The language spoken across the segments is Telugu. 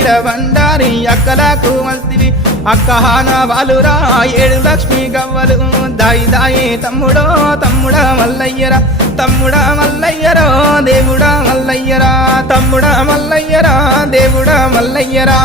అక్కిడ బండారి అక్కలకు మస్తివి అక్కహాన వాలురా 7 లక్ష్మి గవ్వలు దాయి దాయి తమ్ముడో తమ్ముడా మల్లయ్యరా తమ్ముడా మల్లయ్యరా దేవుడా మల్లయ్యరా తమ్ముడా మల్లయ్యరా దేవుడా మల్లయ్యరా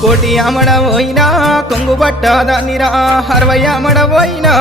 కోటి అమడవోయినా కొంగు పట్టదానిరా 60 అమడవోయినా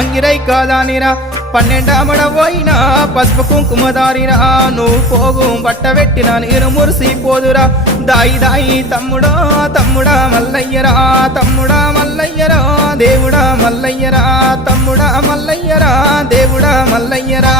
అంగిరై కాదానిరా 12 అమడవోయినా పసుపు కుంకుమదారిరా నువ్వు పోగు బట్టబెట్టిన నేను మురిసిపోదురా దాయి దాయి తమ్ముడో తమ్ముడా మల్లయ్యరా తమ్ముడా మల్లయ్యరా దేవుడా మల్లయ్యరా తమ్ముడా మల్లయ్యరా దేవుడా మల్లయ్యరా